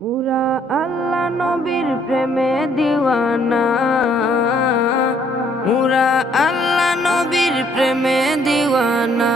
পুরা আল্লাহ নবীর প্রেমে দিওয়ানা, পুরা আল্লাহ নবীর প্রেমে দিওয়ানা।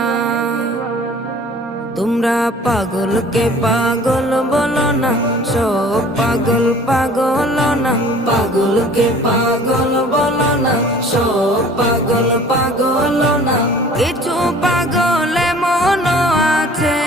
তোমরা পাগলকে পাগল বলো না, সব পাগল পাগল না। পাগলকে পাগল বলো না, সব পাগল পাগল না। কিছু পাগল এমন আছে,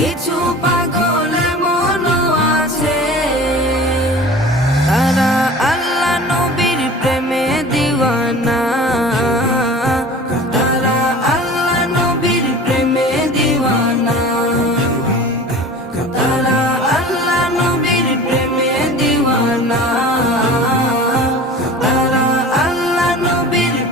কিছু পাগল